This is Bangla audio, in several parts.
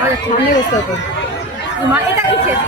সামনে বসতে হতো মা এটা কিসের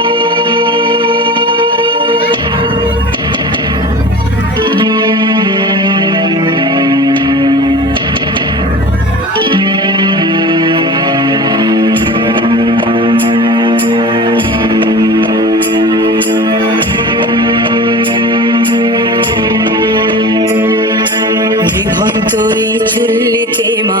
চুল্লিতে মা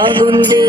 আগুন দে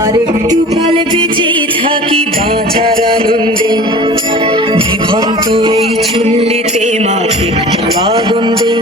আর একটু কাল বেঁচে থাকি বাঁচার আনন্দে বিভন্ত এই চুল্লিতে মা আগুন দে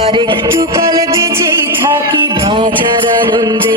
আর একটু কাল বেঁচে থাকি বাঁচার আনন্দে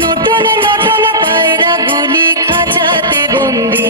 নটন নটন পায়রা গুলি খাঁচাতে বন্দি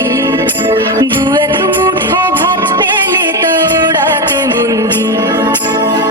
দু এক মুঠো ভাত পেলে তো ওড়াতে মন্দি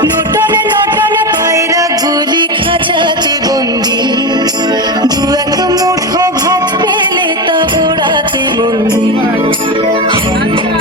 নটন নটন পায়রা গুলি খাঁচাতে বন্দি দু এক মুঠো ভাত পেলে তা ওড়াতে বন্দি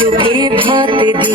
তোকে ভাত দি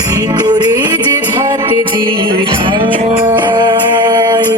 কি করে যে ভাত দি হায়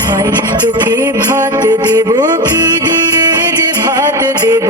হায় তোকে ভাত দেব কি দিয়ে যে ভাত দেব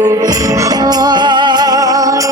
হায়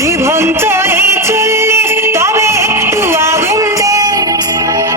নিভন্ত এই চুল্লি তবে একটু আগুন দে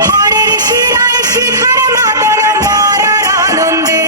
হাড়ের শিরায় শিখার মাতন মারার আনন্দে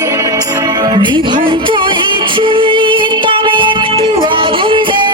নিভন্ত এই চুল্লি তবে একটু আগুন দে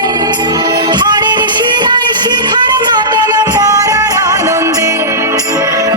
হাড়ের শিরায় শিখার মাতন মারার আনন্দে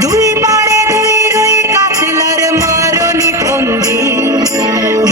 দুই পাড়ে দুই রুই কাতলার মারনি ফন্দি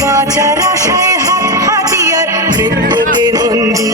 বাঁচার আশায় হাত হাতিয়ার মৃত্যুকে বন্দি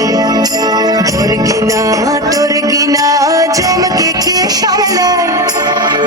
তোর কিনা জমকে কে সামলায়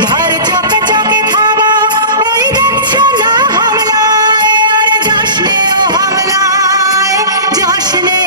ধার চকে চকে খাওয়া ওই দেখছো না হামলায় আর যাস নে ও হামলায় যাস নে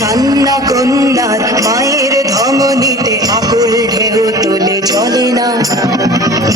কান্না কন্যার মায়ের ধমনীতে আকুল ঢেউ তোলে চলে না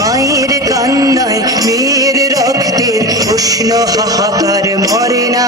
মায়ের কান্নায় মেয়ের রক্তের উষ্ণ হাহাকার মরে না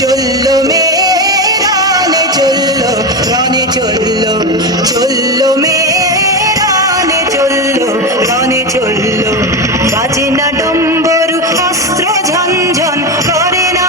চললো মেয়ে রানে চললো রানে চললো চললো মেয়ে রানে চললো রানে চললো বাজে না ডম্বরু অস্ত্র ঝনঝন করে না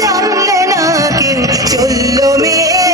জানলে না কেউ চললো মেয়ে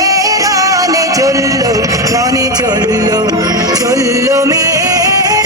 রানে চললো রানে চললো চললো মেয়ে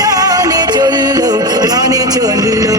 রানে চললো রানে চললো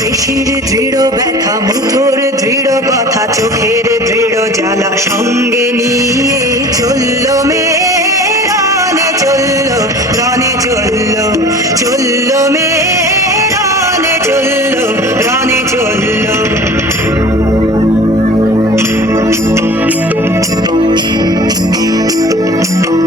পেশির দৃঢ় ব্যথা মুঠোর দৃঢ় কথা চোখের দৃঢ় জ্বালা সঙ্গে নিয়ে চললো মেয়ে রানে চললো রানে চললো চললো মেয়ে রানে চললো রানে চললো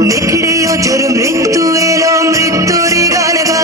নেকড়ে অজর মৃত্যু এলো মৃত্যুরই গান গা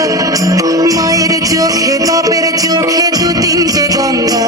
মায়ের চোখে বাপের চোখে দু তিনটে গঙ্গা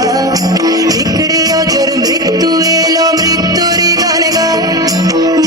নেকড়ে অজর মৃত্যু এলো মৃত্যুরই গান গা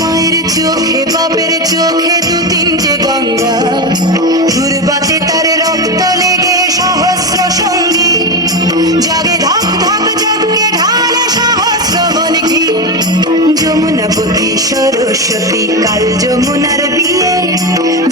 মায়ের চোখে বাপের চোখে দু তিনটে গঙ্গা দুর্বাতে তার রক্ত লেগে সহস্র সঙ্গী জাগে ধাক ধাক যজ্ঞে ঢালে সহস্র মনকি যমুনাপতি সরস্বতী কাল যমুনার বিয়ে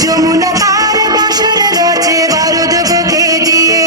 যমুনা তার বাসর রচে বারুদ বুকে দিয়ে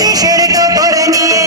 বিষের টোপর নিয়ে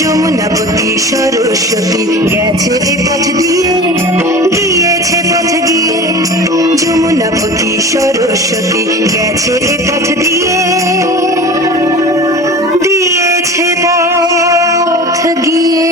যমুনাপতি সরস্বতী গেছে এ পথ দিয়ে দিয়েছে পথ গিয়ে যমুনাপতি সরস্বতী গেছে এ পথ দিয়ে দিয়েছে পথ গিয়ে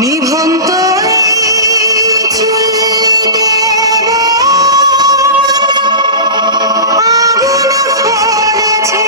নিভন্ত আগুন ফলেছে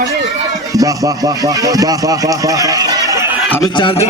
বাহ বাহ বাহ বাহ বাহ বাহ বাহ বাহ। আমি 4 দিন